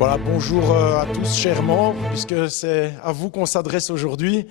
Voilà, bonjour à tous chers membres, puisque c'est à vous qu'on s'adresse aujourd'hui.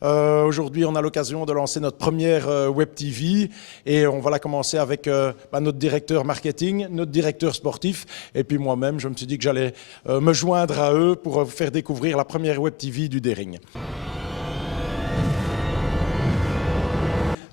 Aujourd'hui, on a l'occasion de lancer notre première Web TV et on va la commencer avec notre directeur marketing, notre directeur sportif et puis moi-même, je me suis dit que j'allais me joindre à eux pour vous faire découvrir la première Web TV du Dering.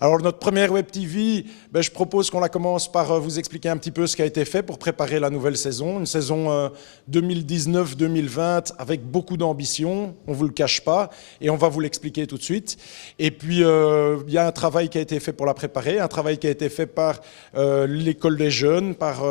Alors notre première Web TV, je propose qu'on la commence par vous expliquer un petit peu ce qui a été fait pour préparer la nouvelle saison. Une saison 2019-2020 avec beaucoup d'ambition, on ne vous le cache pas, et on va vous l'expliquer tout de suite. Et puis il y a un travail qui a été fait pour la préparer, un travail qui a été fait par l'école des jeunes, par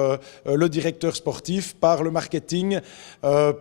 le directeur sportif, par le marketing,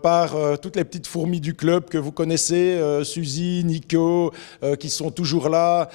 par toutes les petites fourmis du club que vous connaissez, Suzy, Nico, qui sont toujours là.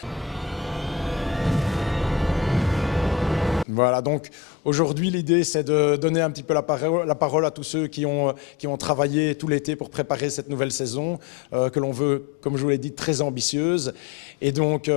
Voilà, donc aujourd'hui l'idée c'est de donner un petit peu la parole à tous ceux qui ont travaillé tout l'été pour préparer cette nouvelle saison, que l'on veut, comme je vous l'ai dit, très ambitieuse. Et donc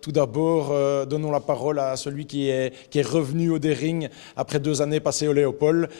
tout d'abord, donnons la parole à celui qui est revenu au Dering après 2 années passées au Léopold.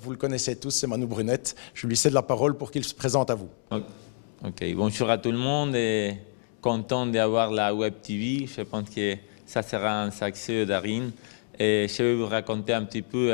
Vous le connaissez tous, c'est Manu Brunette. Je lui cède la parole pour qu'il se présente à vous. Ok, bonjour à tout le monde et content d'avoir la Web TV. Je pense que ça sera un succès au Dering. Et je vais vous raconter un petit peu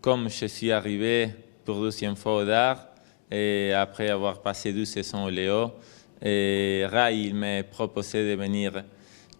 comment je suis arrivé pour 2e fois au DAR et après avoir passé 2 saisons au Léo. Et Ray, il m'a proposé de venir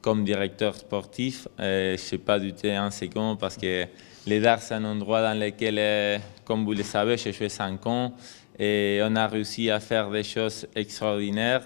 comme directeur sportif. Je n'ai pas douté un second parce que le DAR, c'est un endroit dans lequel, comme vous le savez, j'ai joué 5 ans et on a réussi à faire des choses extraordinaires.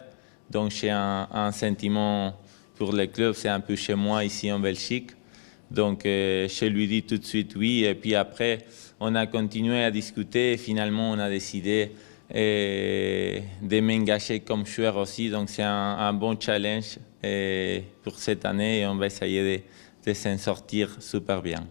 Donc j'ai un sentiment pour le club, c'est un peu chez moi ici en Belgique. Donc, je lui dis tout de suite oui. Et puis après, on a continué à discuter et finalement, on a décidé de m'engager comme joueur aussi. Donc, c'est un bon challenge pour cette année et on va essayer de s'en sortir super bien.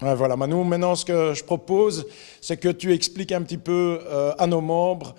Voilà, Manu, maintenant ce que je propose, c'est que tu expliques un petit peu à nos membres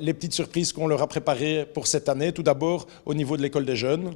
les petites surprises qu'on leur a préparées pour cette année. Tout d'abord, au niveau de l'école des jeunes.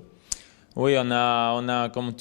Oui, on a comme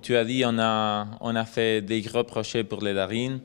tu as dit, on a fait des gros projets pour les Dering.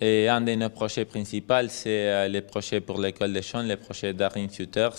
Et un de nos projets principaux, c'est les projets pour l'école des jeunes, les projets Dering Futures.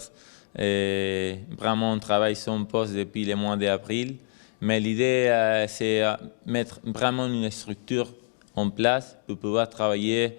Et vraiment, on travaille sur un poste depuis le mois d'avril. Mais l'idée, c'est mettre vraiment une structure en place pour pouvoir travailler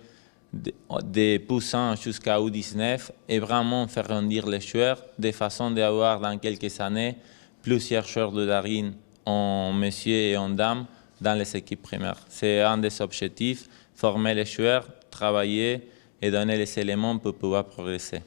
des poussins jusqu'à U19 et vraiment faire grandir les joueurs de façon d'avoir dans quelques années plusieurs joueurs de Dering en messieurs et en dames dans les équipes primaires. C'est un des objectifs, former les joueurs, travailler et donner les éléments pour pouvoir progresser.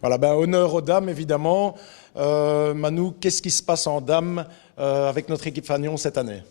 Voilà, honneur aux dames, évidemment. Manu, qu'est-ce qui se passe en dames avec notre équipe Fagnon cette année?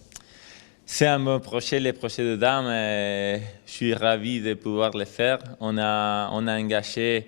C'est un bon projet, les projets de dames. Je suis ravi de pouvoir le faire. On a engagé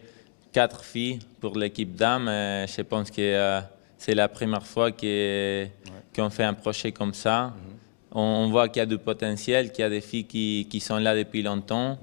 4 filles pour l'équipe dames. Je pense que c'est la première fois qu'on fait un projet comme ça. On voit qu'il y a du potentiel, qu'il y a des filles qui sont là depuis longtemps.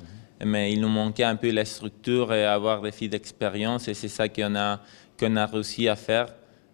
Mais il nous manquait un peu la structure et avoir des filles d'expérience et c'est ça qu'on a réussi à faire.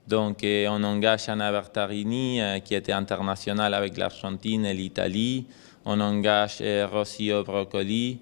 Donc on engage Anna Bertarini qui était internationale avec l'Argentine et l'Italie. On engage Rocio Broccoli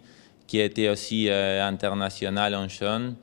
qui était aussi internationale en jeune.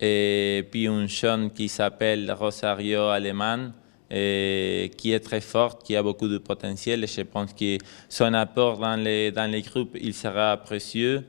Et puis une jeune qui s'appelle Rosario Aleman qui est très forte, qui a beaucoup de potentiel et je pense que son apport dans les groupes il sera précieux.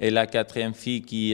Et la 4e fille qui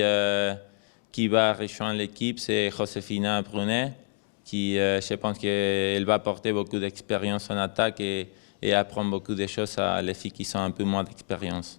va rejoindre l'équipe, c'est Josefina Brunet, qui, je pense qu'elle va apporter beaucoup d'expérience en attaque et apprendre beaucoup de choses à les filles qui sont un peu moins d'expérience.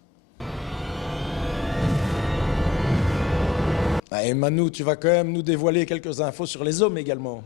Et Manu, tu vas quand même nous dévoiler quelques infos sur les hommes également.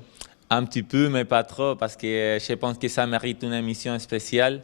Un petit peu, mais pas trop, parce que je pense que ça mérite une émission spéciale.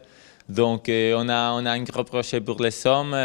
Donc, on a un gros projet pour les hommes.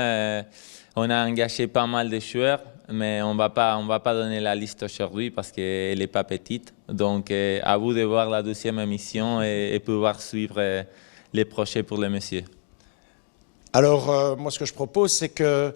On a engagé pas mal de joueurs, mais on va pas donner la liste aujourd'hui parce qu'elle n'est pas petite. Donc, à vous de voir la 2e émission et pouvoir suivre les projets pour les messieurs. Alors, moi, ce que je propose, c'est que,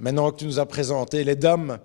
maintenant que tu nous as présenté les dames,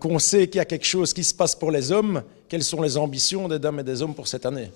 qu'on sait qu'il y a quelque chose qui se passe pour les hommes, quelles sont les ambitions des dames et des hommes pour cette année?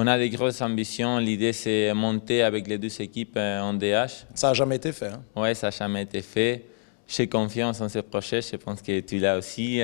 On a des grosses ambitions. L'idée, c'est monter avec les 2 équipes en DH. Ça n'a jamais été fait. Hein. Oui, ça n'a jamais été fait. J'ai confiance en ce projet. Je pense que tu l'as aussi.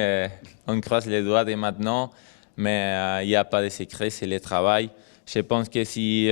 On croise les doigts dès maintenant. Mais il n'y a pas de secret, c'est le travail. Je pense que si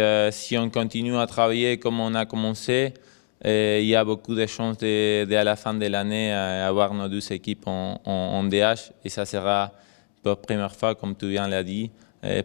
on continue à travailler comme on a commencé, il y a beaucoup de chances à la fin de l'année avoir nos 2 équipes en DH. Et ça sera pour la première fois, comme tu viens de le dire,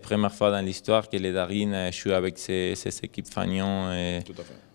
première fois dans l'histoire que les Darines jouent avec ces équipes Fagnon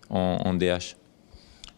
en DH.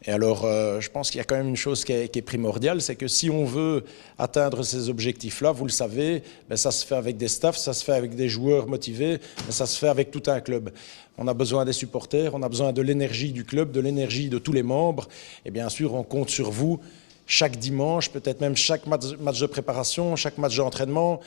Et alors, je pense qu'il y a quand même une chose qui est primordiale, c'est que si on veut atteindre ces objectifs-là, vous le savez, ben ça se fait avec des staffs, ça se fait avec des joueurs motivés, mais ça se fait avec tout un club. On a besoin des supporters, on a besoin de l'énergie du club, de l'énergie de tous les membres. Et bien sûr, on compte sur vous chaque dimanche, peut-être même chaque match de préparation, chaque match d'entraînement,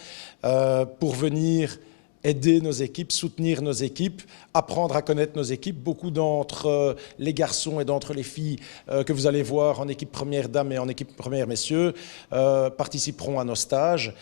pour venir aider nos équipes, soutenir nos équipes, apprendre à connaître nos équipes. Beaucoup d'entre les garçons et d'entre les filles que vous allez voir en équipe première dames et en équipe première messieurs participeront à nos stages,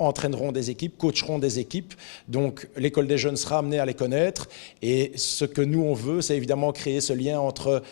entraîneront des équipes, coacheront des équipes. Donc l'école des jeunes sera amenée à les connaître. Et ce que nous on veut, c'est évidemment créer ce lien entre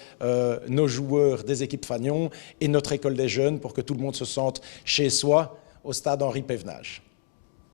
nos joueurs des équipes Fagnon et notre école des jeunes pour que tout le monde se sente chez soi au stade Henri Pévenage.